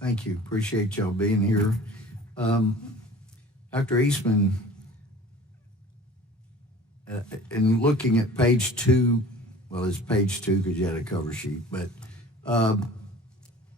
Thank you. Appreciate y'all being here. Dr. Eastman, in looking at page 2, well, it's page 2 because you had a cover sheet, but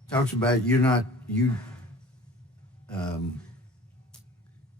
talks about you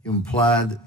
implied,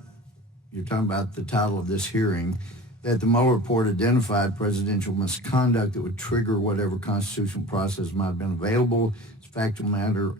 you're talking about the title of this hearing, that the Mueller Report identified presidential misconduct that would trigger whatever constitutional process might have been available. It's a factual matter.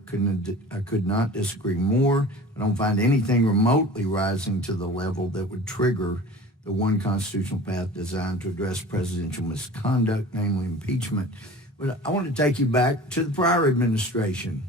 I could not disagree more. I don't find anything remotely rising to the level that would trigger the one constitutional path designed to address presidential misconduct, namely impeachment. But I want to take you back to the prior administration,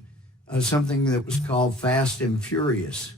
something that was called Fast and Furious.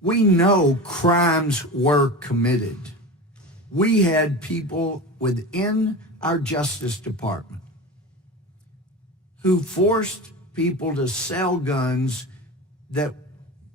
We know crimes were committed. We had people within our Justice Department who forced people to sell guns that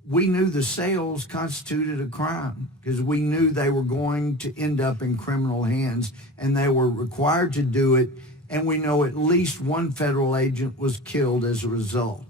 we knew the sales constituted a crime because we knew they were going to end up in criminal hands, and they were required to do it, and we know at least one federal agent was killed as a result.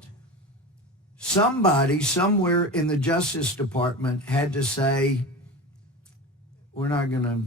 Somebody somewhere in the Justice Department had to say, we're not going to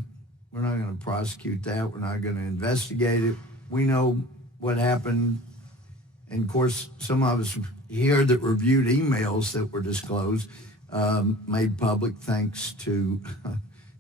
prosecute that. We're not going to investigate it. We know what happened. And of course, some of us here that reviewed emails that were disclosed, made public thanks to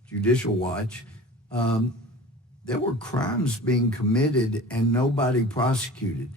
Judicial Watch. There were crimes being committed and nobody prosecuted.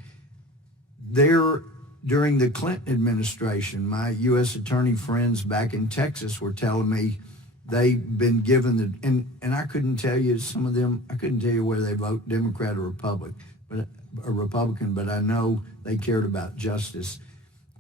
During the Clinton administration, my U.S. attorney friends back in Texas were telling me they've been given and I couldn't tell you, some of them, I couldn't tell you whether they vote Democrat or Republican, but I know they cared about justice.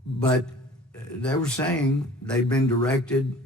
But they were saying they'd been directed,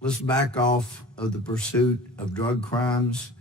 let's back off of the pursuit of drug crimes.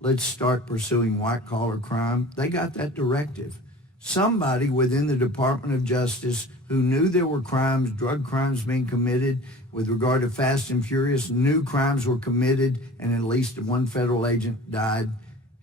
Let's start pursuing white-collar crime. They got that directive. Somebody within the Department of Justice who knew there were crimes, drug crimes being committed with regard to Fast and Furious, knew crimes were committed and at least one federal agent died,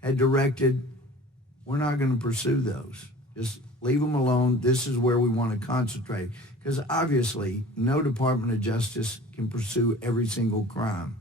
had directed, we're not going to pursue those. Just leave them alone. This is where we want to concentrate. Because obviously, no Department of Justice can pursue every single crime.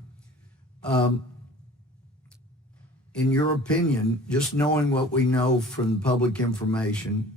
In your opinion, just knowing what we know from public information,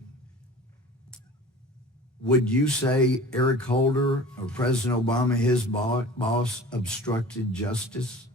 would you say Eric Holder or President Obama, his boss, obstructed justice?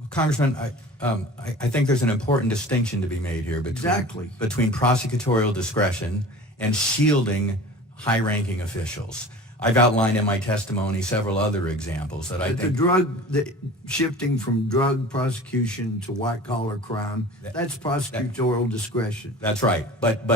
Well, Congressman, I think there's an important distinction to be made here between prosecutorial discretion and shielding high-ranking officials. I've outlined in my testimony several other examples that I think... The shifting from drug prosecution to white-collar crime, that's prosecutorial discretion. That's right. But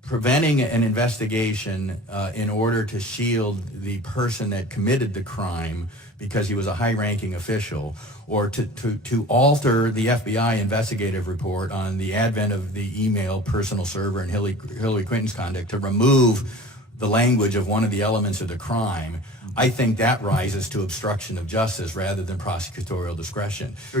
preventing an investigation in order to shield the person that committed the crime because he was a high-ranking official, or to alter the FBI investigative report on the advent of the email personal server and Hillary Clinton's conduct to remove the language of one of the elements of the crime, I think that rises to obstruction of justice rather than prosecutorial discretion. Are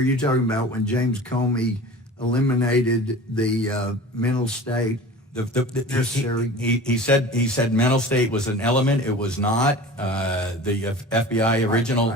you talking about when James Comey eliminated the mental state? He said mental state was an element. It was not. The FBI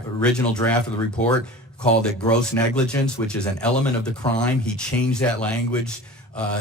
original draft of the report called it gross negligence, which is an element of the crime. He changed that language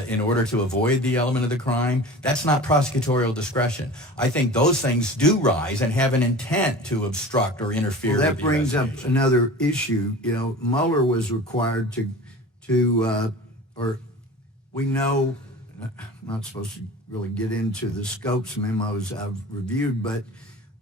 in order to avoid the element of the crime. That's not prosecutorial discretion. I think those things do rise and have an intent to obstruct or interfere with the investigation. That brings up another issue. You know, Mueller was required we know, I'm not supposed to really get into the scopes memos I've reviewed, but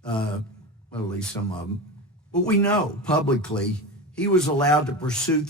well, at least some of them. But we know publicly he was allowed to pursue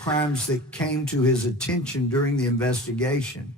crimes that came to his attention during the investigation.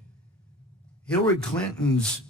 Hillary Clinton's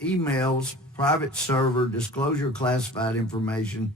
emails, private server, disclosure of classified information,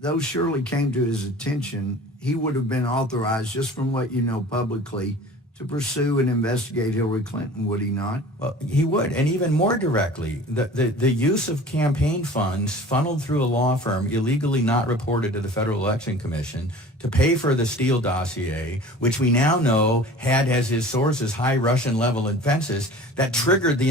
those surely came to his attention. He would have been authorized, just from what you know publicly, to pursue and investigate Hillary Clinton, would he not? Well, he would, and even more directly, the use of campaign funds funneled through a law firm, illegally not reported to the Federal Election Commission, to pay for the Steele dossier, which we now know had as his sources high Russian-level offenses, that triggered the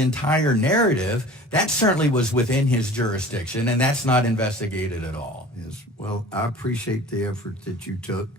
entire narrative. That certainly was within his jurisdiction, and that's not investigated at all. Yes. Well, I appreciate the effort that you took.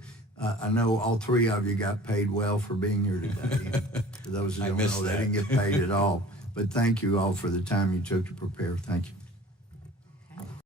I know all three of you got paid well for being here today. For those who don't know, they didn't get paid at all. But thank you all for the time you took to prepare. Thank you.